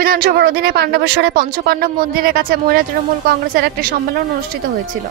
বিধানসভার অধীনে পাণ্ডবেশ্বরে পঞ্চপাণ্ডব মন্দিরের কাছে মহিলা তৃণমূল কংগ্রেসের একটি সম্মেলন অনুষ্ঠিত হয়েছিল।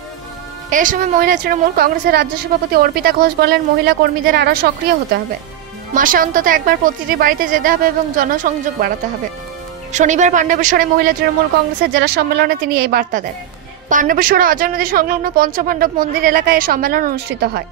এই সময় মহিলা তৃণমূল কংগ্রেসের রাজ্য সভাপতি অর্পিতা ঘোষ বলেন, মহিলা কর্মীদের আরও সক্রিয় হতে হবে, মাসে অন্তত একবার প্রতিটি বাড়িতে যেতে হবে এবং জনসংযোগ বাড়াতে হবে। শনিবার পাণ্ডবেশ্বরে মহিলা তৃণমূল কংগ্রেসের জেলা সম্মেলনে তিনি এই বার্তা দেন। পাণ্ডবেশ্বরে অজয় নদী সংলগ্ন পঞ্চপাণ্ডব মন্দির এলাকায় এই সম্মেলন অনুষ্ঠিত হয়।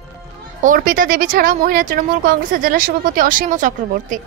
অর্পিতা দেবী ছাড়াও মহিলা তৃণমূল কংগ্রেসের জেলা সভাপতি অসীম চক্রবর্তী,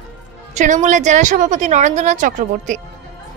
তৃণমূলের জেলা সভাপতি নরেন্দ্রনাথ চক্রবর্তী,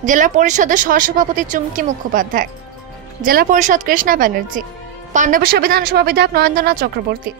জেলা পরিষদের সহসভাপতি চুমকি মুখোপাধ্যায়, জেলা পরিষদ কৃষ্ণা ব্যানার্জি, পাণ্ডবেশ্বর বিধানসভা বিধায়ক নরেন্দ্রনাথ চক্রবর্তী,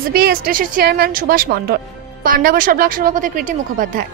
SBSTCর চেয়ারম্যান সুভাষ মণ্ডল, পাণ্ডবেশ্বর ব্লক সভাপতি কৃতি মুখোপাধ্যায়,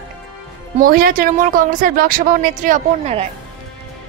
মহিলা তৃণমূল কংগ্রেসের ব্লক সভানেত্রী অপর্ণা রায়,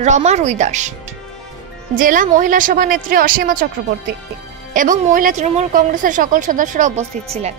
রমা রুইদাস, জেলা মহিলা সভানেত্রী অসীমা চক্রবর্তী এবং মহিলা তৃণমূল কংগ্রেসের সকল সদস্যরা উপস্থিত ছিলেন।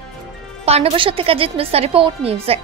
পাণ্ডবেশ্বর থেকে অজিত মিশ্রা, রিপোর্ট নিউজে।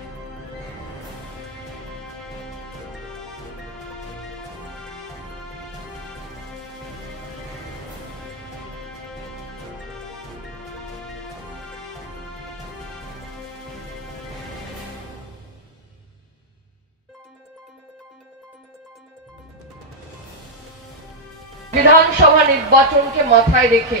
বিধানসভা নির্বাচনকে মাথায় রেখে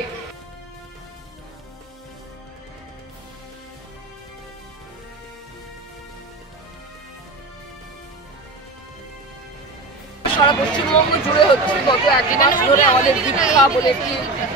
সারা পশ্চিমবঙ্গ জুড়ে হচ্ছে। গত এক মাস ধরে আমাদের দীক্ষা বলে একটি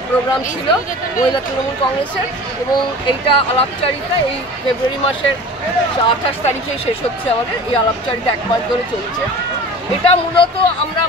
প্রোগ্রাম ছিল মহিলা তৃণমূল কংগ্রেসের, এবং এইটা আলাপচারিতা এই ফেব্রুয়ারি মাসের 28 তারিখে শেষ হচ্ছে। আমাদের এই আলাপচারিতা এক মাস ধরে চলছে। এটা মূলত আমরা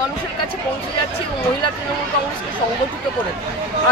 মানুষের কাছে পৌঁছে যাচ্ছি এবং মহিলা তৃণমূল কংগ্রেসকে সংগঠিত করে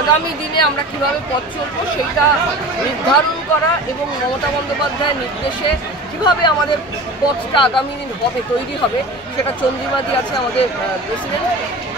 আগামী দিনে আমরা কিভাবে পথ চলবো সেইটা নির্ধারণ করা এবং মমতা বন্দ্যোপাধ্যায়ের নির্দেশে কিভাবে আমাদের পথটা আগামী দিন হবে, তৈরি হবে, সেটা চন্দ্রিমাদি আছে আমাদের প্রেসিডেন্ট,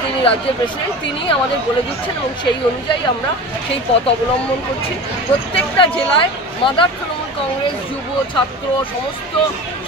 তিনি রাজ্যের প্রেসিডেন্ট, তিনি আমাদের বলে দিচ্ছেন এবং সেই অনুযায়ী আমরা সেই পথ অবলম্বন করছি। প্রত্যেকটা জেলায় মাদার তৃণমূল কংগ্রেস, যুব, ছাত্র সমস্ত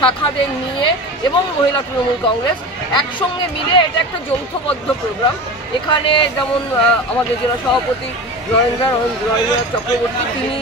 শাখাদের নিয়ে এবং মহিলা তৃণমূল কংগ্রেস একসঙ্গে মিলে এটা একটা যৌথবদ্ধ প্রোগ্রাম। এখানে যেমন আমাদের জেলা সভাপতি নরেন্দ্রনাথ চক্রবর্তী, তিনি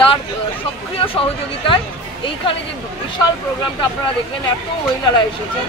তার সক্রিয় সহযোগিতায় এইখানে যে বিশাল প্রোগ্রামটা আপনারা দেখলেন, এত মহিলারা এসেছেন।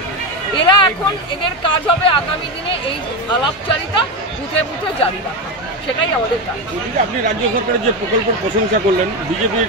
এরা এখন এদের কাজ হবে আগামী দিনে এই আলাপচারিতা বুথে বুথে জারি রাখা, সেটাই আমাদের কাজ। আপনি রাজ্য সরকারের যে প্রকল্পের প্রশংসা করলেন, বিজেপির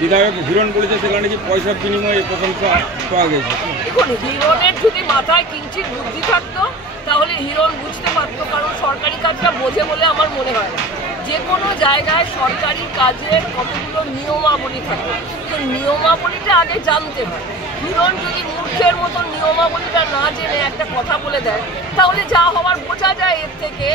বিধায়ক হিরণ বলেছে সেখানে কি পয়সার বিনিময়ে প্রশংসা পাওয়া গেছে। দেখুন, হিরণের যদি মাথায় কিঞ্চিত বুদ্ধি থাকতো তাহলে হিরণ বুঝতে পারতো, কারণ সরকারি কাজটা বোঝে বলে আমার মনে হয় না। যে কোনো জায়গায় সরকারি কাজের কতগুলো নিয়মাবলী থাকে, তো নিয়মাবলীটা আগে জানতে হয়। হিরণ যদি মূর্খের মতো নিয়মাবলীটা না জেনে একটা কথা বলে দেয়, তাহলে যা হওয়ার বোঝা যায় এর থেকে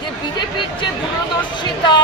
যে বিজেপির যে দূরদর্শিতা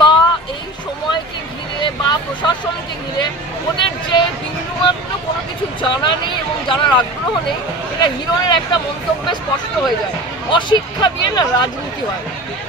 বা এই সময়কে ঘিরে বা প্রশাসনকে ঘিরে ওদের যে বিন্দুমাত্র কোনো কিছু জানা নেই এবং জানার আগ্রহ নেই, এটা হিরণের একটা মন্তব্যে স্পষ্ট হয়ে যায়। অশিক্ষা দিয়ে না রাজনীতি হয়,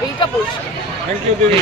এইটা পরিষ্কার। থ্যাংক ইউ দিদি।